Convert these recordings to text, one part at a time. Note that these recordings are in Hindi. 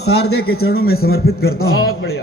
शारदे के चरणों में समर्पित करता हूँ। बहुत बढ़िया।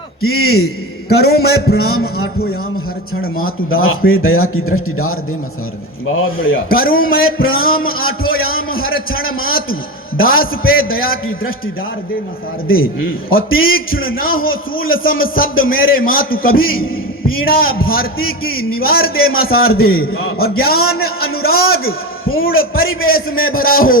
कि करूं मैं प्रणाम आठों याम हर क्षण मातु दास पे दया की दृष्टि डार दे मसार दे। बहुत बढ़िया। करूं मैं प्रणाम आठों याम हर क्षण मातु दास पे दया की दृष्टि डार दे मसार दे। और तीक्ष्ण ना हो सूल सम शब्द मेरे मातु कभी पीड़ा भारती की निवार दे मसार दे। और ज्ञान अनुराग पूर्ण परिवेश में भरा हो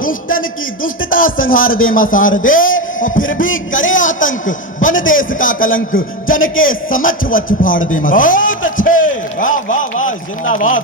दुष्टन की दुष्टता संहार दे मसार दे। और फिर भी करे आतंक बन देश का कलंक जन के समक्ष वक्ष फाड़ दे मसार। बहुत अच्छे, वाह वाह वाह, जिंदाबाद।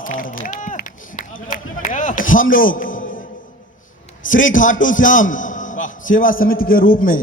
हम लोग श्री खाटू श्याम सेवा समिति के रूप में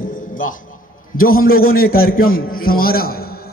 जो हम लोगों ने कार्यक्रम संवारा,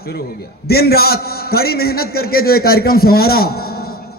शुरू हो गया, दिन रात कड़ी मेहनत करके जो ये कार्यक्रम संवारा,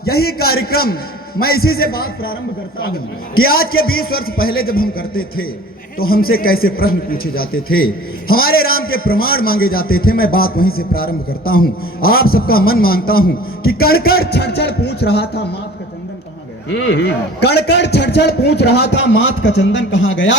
यही कार्यक्रम मैं इसी से बात प्रारंभ करता हूँ कि आज के 20 वर्ष पहले जब हम करते थे तो हमसे कैसे प्रश्न पूछे जाते थे, हमारे राम के प्रमाण मांगे जाते थे। मैं बात वहीं से प्रारंभ करता हूँ। आप सबका मन मांगता हूँ कि कड़कड़ छड़छड़ पूछ रहा था माथ का चंदन कहाँ गया। कड़कड़ छड़छड़ पूछ रहा था माथ का चंदन कहाँ गया।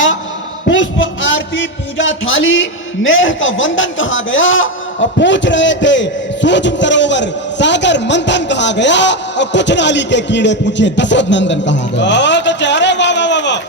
पुष्प आरती पूजा थाली नेह का वंदन कहाँ गया। और पूछ रहे थे सूक्ष्म सरोवर सागर मंथन कहाँ गया। और कुछ नाली के कीड़े पूछे दशरथ नंदन कहाँ गया। बहुत अच्छे, अरे वाह वाह वाह वाह,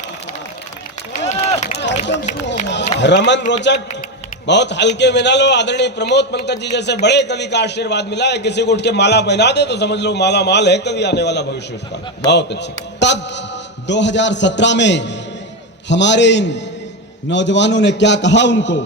रमन रोचक, बहुत हल्के में ना लो। आदरणीय प्रमोद पंकज जी जैसे बड़े कवि का आशीर्वाद मिला है। किसी को उठ के माला पहना दे तो समझ लो माला माल है कवि, आने वाला भविष्य उसका। बहुत अच्छे। तब 2017 में हमारे इन नौजवानों ने क्या कहा उनको,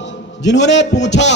जिन्होंने पूछा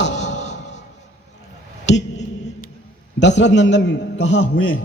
कि दशरथ नंदन कहाँ हुए हैं।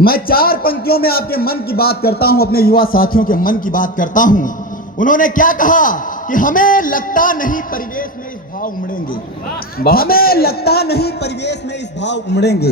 मैं 4 पंक्तियों में आपके मन की बात करता हूं, अपने युवा साथियों के मन की बात करता हूं। उन्होंने क्या कहा कि हमें लगता नहीं परिवेश में इस भाव उमड़ेंगे, हमें लगता नहीं परिवेश में इस भाव उमड़ेंगे।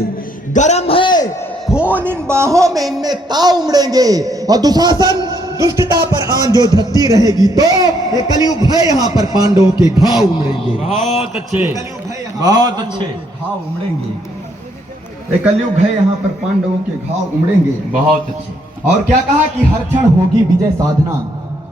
गरम है खून इन बाहों में, इनमें ताव उमड़ेंगे। और दुशासन दुष्टता पर आन जो धरती रहेगी तो ये कलयुग है, यहाँ पर पांडवों के घाव उमड़ेंगे। बहुत अच्छे, कलयुग है, बहुत अच्छे, घाव उमड़ेंगे। ये कलयुग है, यहाँ पर पांडवों के घाव उमड़ेंगे। बहुत अच्छे। और क्या कहा कि हर क्षण होगी विजय साधना,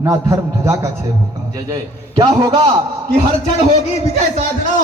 ना धर्म ध्वजा का क्षय होगा। जय जय। क्या होगा कि हर क्षण होगी विजय साधना,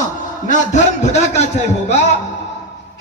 ना धर्म ध्वजा का क्षय होगा।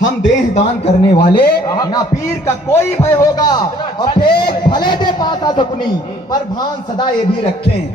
हम देह दान करने वाले, ना पीर का कोई भय होगा। और फेंक भले दे पासा सकुनी, पर भान सदा ये भी रखें।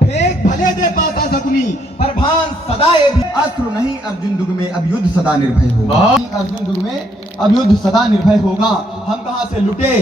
फेंक भले दे पासा सकुनी, पर भान सदा ये भी। अस्त्र नहीं अर्जुन दुग में, अब युद्ध सदा निर्भय होगा। अर्जुन दुग में अब युद्ध सदा निर्भय होगा। हम कहाँ से लुटे,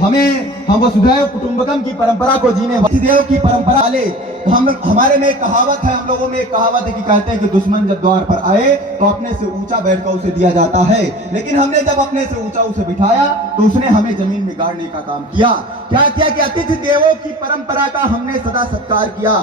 हम वसुधैव कुटुंबकम की परंपरा को जीने, वसुदेव की परंपरा वाले हमारे में एक कहावत है, हम लोगों में एक कहावत है कि कहते हैं कि दुश्मन जब द्वार पर आए तो अपने से ऊंचा बैठकर उसे दिया जाता है। लेकिन हमने जब अपने से ऊंचा उसे बिठाया तो उसने हमें जमीन में गाड़ने का काम किया। क्या किया कि अतिथि देवों की परंपरा का हमने सदा सत्कार किया।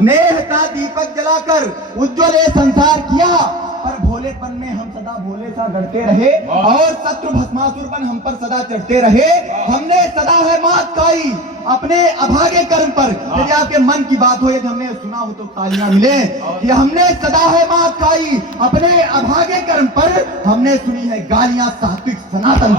नेह का दीपक जलाकर उज्ज्वल संसार किया, पर भोलेपन में हम सदा भोले सा डरते रहे। और शत्रु भस्मासुरपन हम पर सदा चढ़ते रहे। हमने सदा है मात खाई अपने अभागे कर्म पर। यदि आपके मन की बात हो, यदि हमने सुना हो तो तालियां मिले कि हमने सदा है मात खाई अपने अभागे कर्म पर। हमने सुनी है गालियां सात्विक सनातन।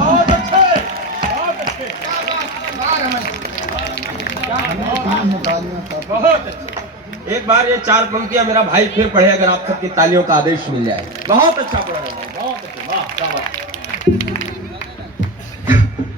एक बार ये 4 पंक्तियां मेरा भाई फिर पढ़े, अगर आप सबकी तालियों का आदेश मिल जाए। बहुत अच्छा पढ़ा, बहुत अच्छा, वाह क्या बात।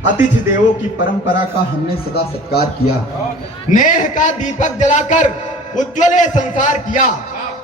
अतिथि देवों की परंपरा का हमने सदा सत्कार किया। नेह का दीपक जलाकर उज्ज्वल संसार किया,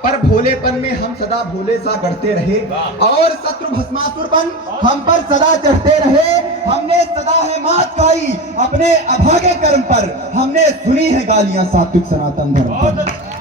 पर भोलेपन में हम सदा भोले सा डरते रहे। और शत्रु भस्मासुरपन हम पर सदा चढ़ते रहे। हमने सदा है मात खाई अपने अभागे कर्म पर। हमने सुनी है गालियां सात्विक सनातन धर्म पर।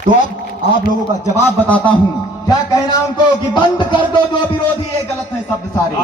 तो अब आप लोगों का जवाब बताता हूं, क्या कहना उनको कि बंद कर दो जो विरोधी, ये गलत है शब्द सारे,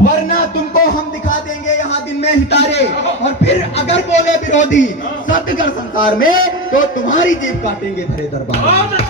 वरना तुमको हम दिखा देंगे यहाँ दिन में हितारे। और फिर अगर बोले विरोधी सत्यगर संसार में तो तुम्हारी जीभ काटेंगे धरे दरबार,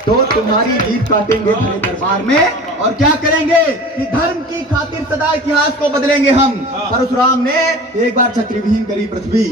तो तुम्हारी जीभ काटेंगे धरे दरबार में। और क्या करेंगे कि धर्म की खातिर सदा इतिहास को बदलेंगे हम। परशुराम ने एक बार क्षत्रियहीन करी पृथ्वी।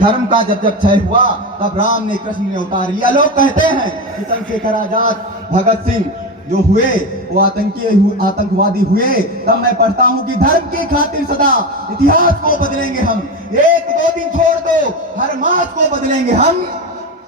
धर्म का जब जब क्षय हुआ तब राम ने कृष्ण ने उतार लिया। लोग कहते हैं कि चंद्रशेखर आजाद, भगत सिंह जो हुए वो आतंकवादी हुए, तब मैं पढ़ता हूँ कि धर्म की खातिर सदा इतिहास को बदलेंगे हम, एक दो दिन छोड़ दो हर मास को बदलेंगे हम,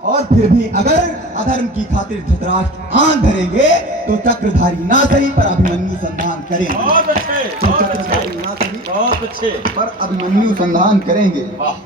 और फिर भी अगर अधर्म की खातिर धृतराष्ट्र आन धरेंगे तो चक्रधारी ना सही पर अभिमन्यु संधान करेंगे। बहुत अच्छे, तो चक्रधारी ना सही बहुत अच्छे, पर अभिमन्यु संधान करेंगे। वाह,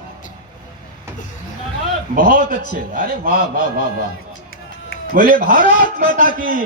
बहुत अच्छे, अरे वाह वाह वाह वाह। बोले भारत माता की,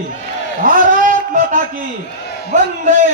भारत माता की, वंदे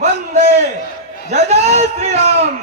वंदे, जय जय श्री राम,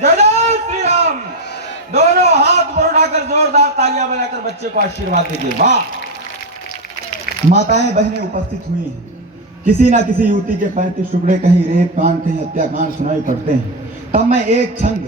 जय जय श्री राम। दोनों हाथ पर उठाकर जोरदार तालियां बजाकर बच्चे को आशीर्वाद दीजिए। वाह। माताएं बहनें उपस्थित हुई हैं, किसी ना किसी युवती के 35 टुकड़े, कहीं रेप कांड, कहीं हत्याकांड सुनाई पड़ते हैं। तब मैं एक छंद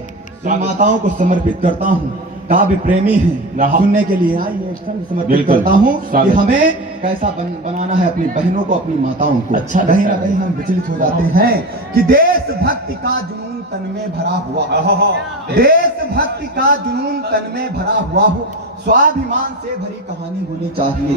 माताओं को समर्पित करता हूँ, काव्य प्रेमी हैं, सुनने के लिए आई एक छंद समर्पित करता हूँ कि हमें कैसा बनाना है अपनी बहनों को, अपनी माताओं को। अच्छा, कहीं ना कहीं हम विचलित हो जाते हैं कि देशभक्ति का जुनून तन में भरा हुआ, देशभक्ति का जुनून तन में भरा हुआ हो, स्वाभिमान से भरी कहानी होनी चाहिए।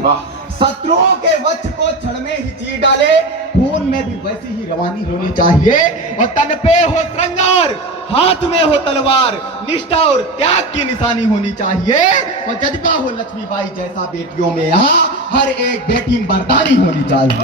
शत्रुओं के वक्ष को क्षण में ही चीर डाले, खून में भी वैसी ही रवानी होनी चाहिए, और तन पे हो श्रृंगार, हाथ में हो तलवार, निष्ठा और त्याग की निशानी होनी चाहिए, और जज्बा हो लक्ष्मीबाई जैसा बेटियों में यहाँ हर एक बेटी मर्दानी होनी चाहिए।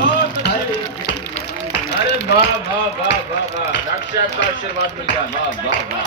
अरे वाह वाह वाह वाह वाह, डॉक्टर साहब का आशीर्वाद मिल गया। वाह वाह वाह,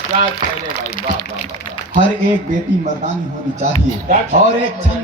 क्या कहने भाई, वाह वाह वाह। हर एक बेटी मर्दानी होनी चाहिए। और एक क्षण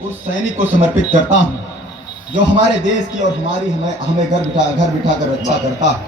उस सैनिक को समर्पित करता हूँ जो हमारे देश की और हमारी हमें घर बिठा कर रक्षा करता है।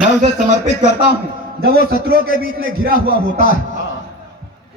मैं उसे समर्पित करता हूँ जब वो शत्रुओं के बीच में घिरा हुआ होता है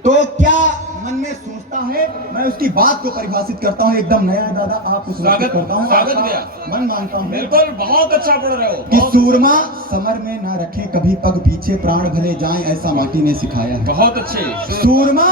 तो क्या मन में सोचता है। मैं उसकी बात को परिभाषित करता हूँ, एकदम नया दादा आपको स्वागत करता हूँ, स्वागत गया, मन मानता हूँ। बिल्कुल, बहुत अच्छा पढ़ रहे हो। कि सूरमा समर में ना रखे कभी पग पीछे, प्राण भले जाएं ऐसा माटी ने सिखाया है। बहुत अच्छे। सूरमा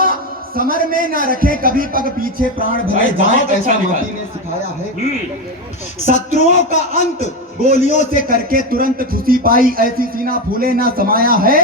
समर में ना रखे कभी पग पीछे, प्राण भले जाएं ऐसा अच्छा माटी ने सिखाया है। शत्रुओं का अंत गोलियों से करके तुरंत खुशी पाई, ऐसी सीना फूले ना समाया है।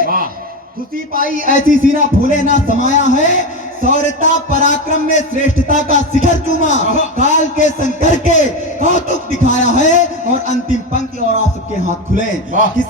खुशी पाई ऐसी सीना फूले ना समाया है। शौर्यता पराक्रम में श्रेष्ठता का शिखर चूमा, काल के संकर के कौतुक दिखाया है। और अंतिम पंक्ति और आप सबके हाथ खुले कि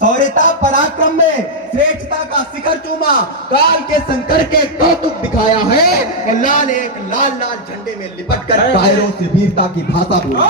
शौर्यता पराक्रम में श्रेष्ठता का शिखर चूमा, काल के संकर के कौतुक दिखाया है। लाल एक लाल लाल झंडे में लिपट कर कायरों से वीरता की भाषा बोली,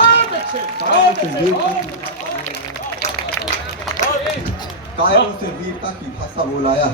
कायरों से वीरता की भाषा बोलाया।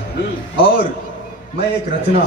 और मैं एक रचना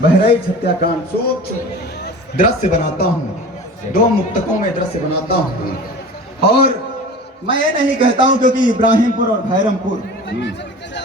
बहराइच हत्याकांड सूक्ष्म दृश्य बनाता हूँ, 2 मुक्तकों में दृश्य बनाता हूँ। और मैं ये नहीं कहता हूँ क्योंकि इब्राहिमपुर और भैरमपुर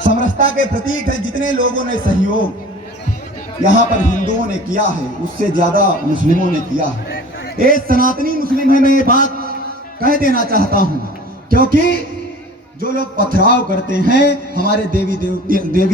समरसता के प्रतीक है। जितने लोगों ने सहयोग यहाँ पर हिंदुओं ने किया है उससे ज्यादा मुस्लिमों ने किया है। एक सनातनी मुस्लिम है, मैं ये बात कह देना चाहता हूँ क्योंकि जो लोग पथराव करते हैं, हमारे देवी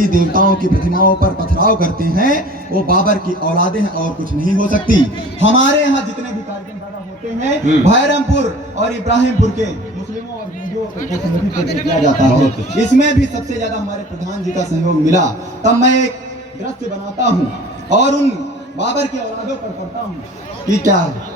देवताओं की प्रतिमाओं पर पथराव करते हैं, वो बाबर की औलादे हैं और कुछ नहीं हो सकती। हमारे यहाँ जितने भी कार्यक्रम पैदा होते हैं भैरमपुर और इब्राहिमपुर के मुस्लिमों और हिंदुओं को संगठित किया जाता है। इसमें भी सबसे ज्यादा हमारे प्रधान जी का सहयोग मिला। तब मैं एक दृश्य बनाता हूँ और उन बाबर की औलादों पर करता हूँ कि क्या है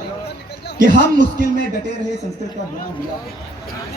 कि हम मुश्किल में डटे रहे, संस्कृत का ज्ञान दिया।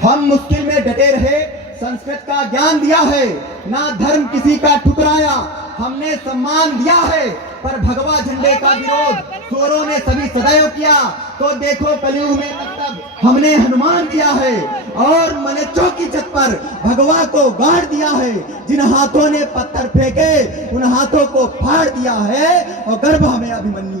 हम मुश्किल में डटे रहे, संस्कृत का ज्ञान दिया है। ना धर्म किसी का ठुकराया, हमने सम्मान दिया है। पर भगवा झंडे का विरोध चोरों ने सभी सदैव किया। तो देखो कलयुग में तब हमने हनुमान दिया है और मनेचों की छत पर भगवा को गाड़ दिया है। जिन हाथों ने पत्थर फेंके उन हाथों को फाड़ दिया है। और गर्भ हमें अभिमन्यु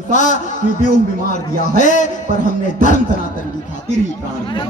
सा व्यूह बीमार दिया है। पर हमने धर्म सनातन की खातिर ही प्राण दिया,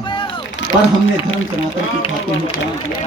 पर हमने धर्म सनातन की खातिर ही प्राण दिया।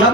जब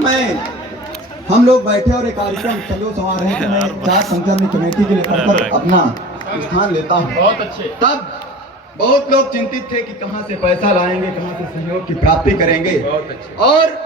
हम लोग बैठे और एक कार्यक्रम चलो सवार है कि मैं चार संगठन कमेटी के लिए अपना स्थान लेता हूँ। बहुत अच्छे। तब बहुत लोग चिंतित थे कि कहाँ से पैसा लाएंगे, कहाँ से सहयोग की प्राप्ति करेंगे। बहुत अच्छे। और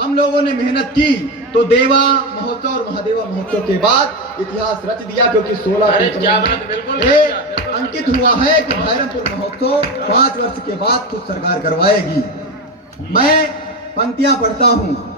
हम लोगों ने मेहनत की तो देवा महोत्सव और महादेवा महोत्सव के बाद इतिहास रच दिया क्योंकि 16 अंकित हुआ है कि भैरमपुर महोत्सव 5 वर्ष के बाद खुद सरकार करवाएगी। मैं पंक्तियां पढ़ता हूँ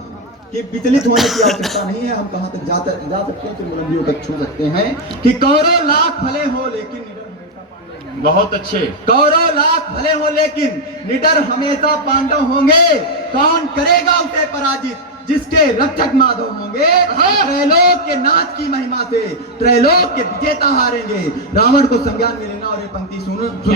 कि विचलित होने की आवश्यकता नहीं है। हम कहां तक जा सकते हैं, बुलंदियों तक छू सकते हैं कि करोड़ों लाख भले हो लेकिन निडर हमेशा पांडे बहुत अच्छे। कौरव लाख भले हो लेकिन निडर हमेशा पांडव होंगे। कौन करेगा उसे पराजित, जिसके रक्षक माधव होंगे। त्रैलोक के नाच की महिमा से त्रैलोक के विजेता हारेंगे। रावण को संज्ञान में लेना और ये पंक्ति सुना कि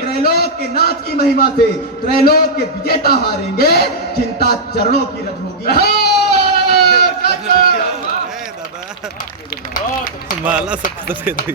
त्रैलोक के नाच की महिमा से त्रैलोक के विजेता हारेंगे। चिंता चरणों की रथ होगी। माला सब दे दी।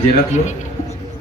ये रख लो,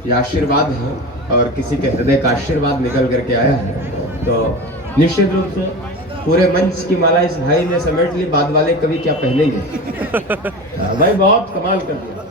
ये आशीर्वाद है और किसी के हृदय का आशीर्वाद निकल करके आया है। तो निश्चित रूप से पूरे मंच की माला इस भाई ने समेट ली। बाद वाले कभी क्या पहनेंगे। भाई बहुत कमाल कर दिया।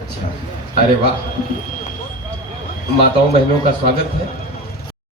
अच्छा, अरे वाह, माताओं बहनों का स्वागत है।